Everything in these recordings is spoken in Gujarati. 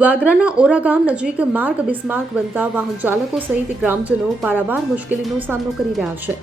વાગરાના ઓરા ગામ નજીક માર્ગ બિસ્માર્ક બનતા વાહન ચાલકો સહિત ગ્રામજનો પારાવાર મુશ્કેલીનો સામનો કરી રહ્યા છે।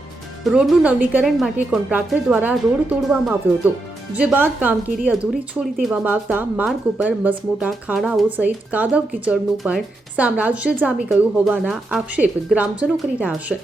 રોડનું નવીનીકરણ માટે કોન્ટ્રાક્ટર દ્વારા રોડ તોડવામાં આવ્યો હતો, જે બાદ કામગીરી અધૂરી છોડી દેવામાં આવતા માર્ગ ઉપર મસમોટા ખાડાઓ સહિત કાદવ કીચડનું પણ સામ્રાજ્ય જામી ગયું હોવાના આક્ષેપ ગ્રામજનો કરી રહ્યા છે।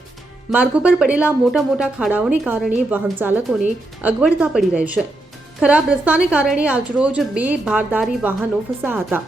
માર્ગ ઉપર પડેલા મોટા ખાડાઓને કારણે વાહન ચાલકોને અગવડતા પડી રહી છે। ખરાબ રસ્તાને કારણે આજરોજ 2 ભારદારી વાહનો ફસાયા હતા।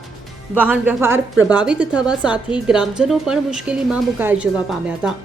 વાહન વ્યવહાર પ્રભાવિત થવા સાથે ગ્રામજનો પણ મુશ્કેલીમાં મુકાઈ જવા પામ્યા હતા।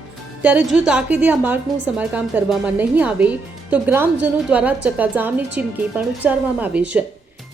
ત્યારે જો તાકીદે આ માર્ગનું સમારકામ કરવામાં નહીં આવે તો ગ્રામજનો દ્વારા ચક્કાજામની ચીમકી પણ ઉચ્ચારવામાં આવી છે।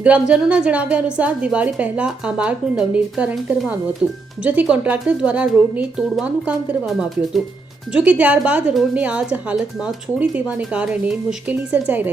ગ્રામજનોના જણાવ્યા અનુસાર દિવાળી પહેલા આ માર્ગનું નવીનીકરણ કરવાનું હતું, જેથી કોન્ટ્રાક્ટર દ્વારા રોડને તોડવાનું કામ કરવામાં આવ્યું હતું। જો કે ત્યારબાદ રોડને આ જ હાલતમાં છોડી દેવાને કારણે મુશ્કેલી સર્જાઈ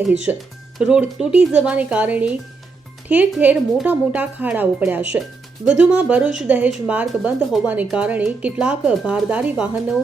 રહી છે। રોડ તૂટી જવાને કારણે ઠેર ઠેર મોટા ખાડાઓ પડ્યા છે। વધુમાં ભરૂચ દહેજ માર્ગ બંધ હોવાને કારણે કેટલાક ભારદારી વાહનો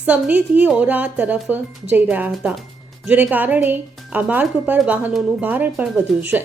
સમનીથી ઓરા તરફ જઈ રહ્યા હતા, જેને કારણે આ માર્ગ પર વાહનોનું ભારણ પણ વધ્યું છે।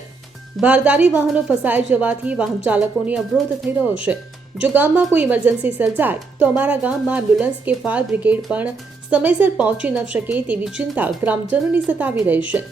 ભારદારી વાહનો ફસાઈ જવાથી વાહન ચાલકોને અવરોધ થઈ રહ્યો છે। જો ગામમાં કોઈ ઇમરજન્સી સર્જાય તો અમારા ગામમાં એમ્બ્યુલન્સ કે ફાયર બ્રિગેડ પણ સમયસર પહોંચી ન શકે તેવી ચિંતા ગ્રામજનોની સતાવી રહી છે।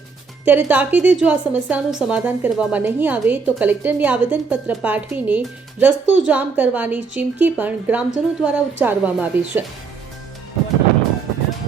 ત્યારે તાકીદે જો આ સમસ્યાનું સમાધાન કરવામાં નહીં આવે તો કલેક્ટરને આવેદનપત્ર પાઠવીને રસ્તો જામ કરવાની ચીમકી પણ ગ્રામજનો દ્વારા ઉચ્ચારવામાં આવી છે।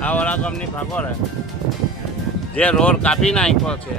આ ઓલા ગામની ભાગોળે જે રોડ કાપી નાખ્યો છે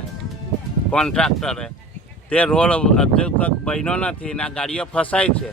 કોન્ટ્રાક્ટરે, તે રોડ હજુ તક બન્યો નથી ને ગાડીઓ ફસાય છે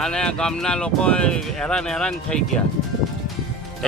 અને ગામના લોકો હેરાન થઈ ગયા।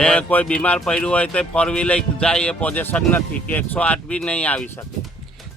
એ કોઈ બીમાર પડ્યું હોય તો 4 વ્હીલર જાય એ પોઝિશન નથી કે 108 બી નહીં આવી શકે।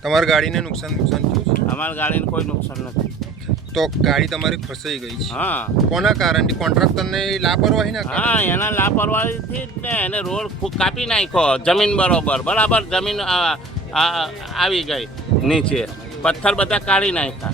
તમારી ગાડીને નુકસાન થયું છે? અમારી ગાડીને કોઈ નુકસાન નથી। તો ગાડી તમારી ફસાઈ ગઈ છે? હા। કોના કારણથી? કોન્ટ્રાક્ટરને લાપરવાહી ના? હા, એના લાપરવાહીથી જ ને એને રોડ કાપી નાખ્યો, જમીન બરાબર જમીન આવી ગઈ નીચે, પથ્થર બધા કાઢી નાખ્યા।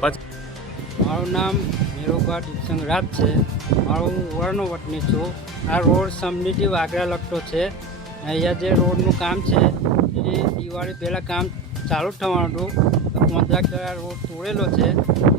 પછી મારું નામ મેરોભા દીપસંગરાજ છે। હું વરનો વતની છું। આ રોડ સમનીથી વાગરા લગતો છે। અહીંયા જે રોડનું કામ છે એ દિવાળી પહેલાં કામ ચાલુ થવાનું હતું। કોન્ટ્રાક્ટરે આ રોડ તોડેલો છે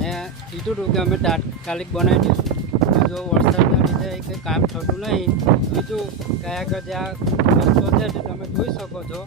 ને કીધું હતું કે અમે તાત્કાલિક બનાવી દઈશું। જો વરસાદના લીધે કંઈ કામ થતું નહીં, બીજું કયા આગળ જે આ રસ્તો છે તે તમે જોઈ શકો છો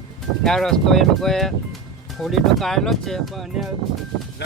કે આ રસ્તો એ લોકોએ ખોલી તો કાઢેલો જ છે, પણ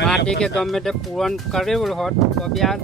માટી કે ગમે તે પૂરણ કરેલું હોત તો બી આ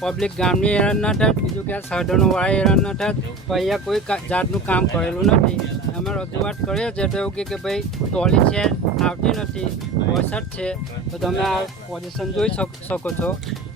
પબ્લિક ગામની હેરાન ના થાય, બીજું કે આ સાધનોવાળા હેરાન ના થાય। તો અહીંયા કોઈ જાતનું કામ કરેલું નથી। અમે રજૂઆત કરીએ છીએ તો એવું કે ભાઈ ટોલી છે આવતી નથી, વરસાદ છે, તો તમે આ પોઝિશન જોઈ શકો છો।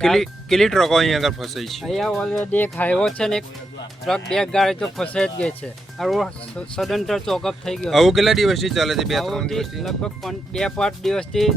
કેટલી ટ્રકો અહીંયા આગળ ફસાઈ છે? અહીંયા ઓલરેડી એક હાઈવો છે ને એક ટ્રક 2 ગાડી તો ફસાઈ જ ગઈ છે। આ રોડ સદંતર ચોકઅપ થઈ ગયો। આવું કેટલા દિવસથી ચાલે છે? 2-3 દિવસથી? લગભગ 2-5 દિવસથી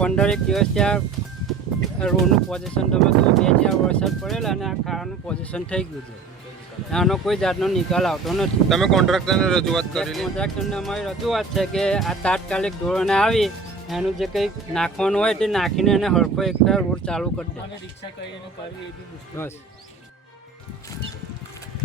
15 દિવસથી આ રોડનું પોઝિશન તમે જો 2-4 વરસાદ પડેલા અને આ ખાડાનું પોઝિશન થઈ ગયું છે। આનો કોઈ જાતનો નિકાલ આવતો નથી। તમે કોન્ટ્રાક્ટરને રજૂઆત કરેલી? કોન્ટ્રાક્ટરને અમારી રજૂઆત છે કે આ તાત્કાલિક ધોરણે આવી એનું જે કંઈ નાખવાનું હોય તે નાખીને એને હરખો એકવાર રોડ ચાલુ કરી દે। બસ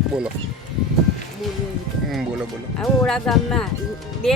બોલો બોલો। આ ઓળા ગામમાં બે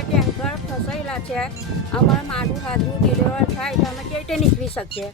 ટેન્કર ફસાયેલા છે। અમારે મારું હાથનું ડિલિવર થાય તો અમે કેવી રીતે નીકળી શકીએ?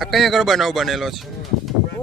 આ કઈ આગળ બનાવ બનેલો છે?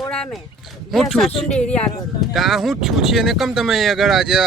ઓળામાં હું છું ડેરી આગળ। ત્યાં હું છું છીએ ને કેમ તમે અહીં આગળ આજે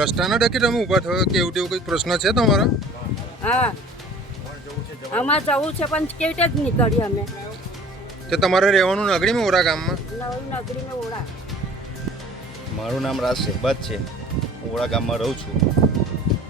રસ્તાના ડકે તમે ઊભા થયો કે એવું કંઈક પ્રશ્ન છે તમારો? હા, અમારે જવું છે પણ કેવી રીતે જ નીકળીએ અમે? તો તમારે રહેવાનું નગરીમાં ઓરા ગામમાં? નગરીમાં ઓળા। મારું નામ રાજ શહેબાજ છે। હું ઓળા ગામમાં રહું છું।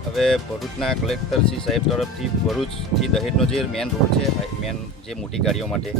હવે ભરૂચના કલેક્ટર શ્રી સાહેબ તરફથી ભરૂચથી દહેજનો જે મેન રોડ છે, મેન જે મોટી ગાડીઓ માટે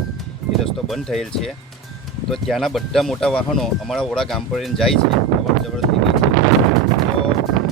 એ રસ્તો બંધ થયેલ છે, તો ત્યાંના બધા મોટા વાહનો અમારા ઓળા ગામ પર જાય છે, અવર જવર થઈ ગઈ છે। તો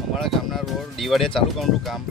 અમારા ગામના રોડ દિવાળીએ ચાલુ કરવાનું કામ,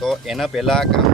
તો એના પહેલાં કામ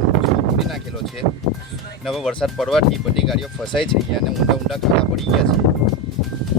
ખોલી નાખેલો છે અને હવે વરસાદ પડવાથી બધી ગાડીઓ ફસાય છે અહીંયા અને ઊંડા ખાડા પડી ગયા છે।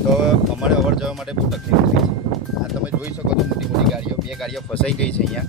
તો અમારે અવર જવા માટે બહુ તકલીફ થઈ છે। આ તમે જોઈ શકો છો મોટી ગાડીઓ, 2 ગાડીઓ ફસાઈ ગઈ છે અહીંયા।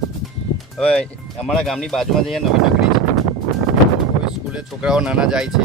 હવે અમારા ગામની બાજુમાં જ અહીંયા નવી નગરી છે, કોઈ સ્કૂલે છોકરાઓ નાના જાય છે,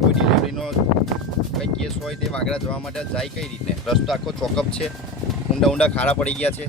કોઈ ડિલિવરીનો કંઈ કેસ હોય તે વાગરા જવા માટે જાય કઈ રીતે? રસ્તો આખો ચોકઅપ છે, ઊંડા ખાડા પડી ગયા છે।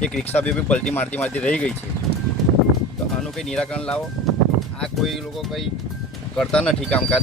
એક રિક્ષા બી પલટી મારતી રહી ગઈ છે। આનું કંઈ નિરાકરણ લાવો. આ કોઈ લોકો કંઈ કરતા નથી કામકાજ.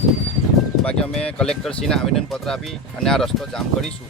બાકી અમે કલેક્ટરશ્રીને આવેદનપત્ર આપી અને આ રસ્તો જામ કરીશું.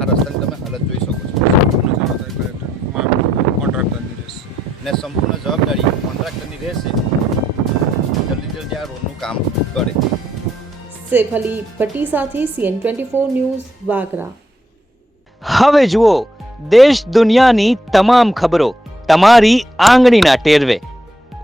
આ રસ્તાની તમે હાલત જોઈ શકો છો. સંપૂર્ણ જવાબદારી કોન્ટ્રાક્ટરની રહેશે. ને સંપૂર્ણ જવાબદારી કોન્ટ્રાક્ટરની રહેશે. જલ્દી આ રોડનું કામ કરે. સૈફ અલી ભટ્ટી સાથે CN24 ન્યૂઝ વાગરા. હવે જુઓ દેશ દુનિયાની તમામ ખબરો તમારી આંગળીના ટેરવે.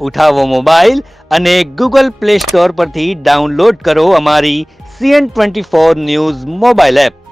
ઉઠાવો મોબાઈલ અને Google Play Store પરથી ડાઉનલોડ કરો અમારી CN24 ન્યૂઝ મોબાઈલ એપ.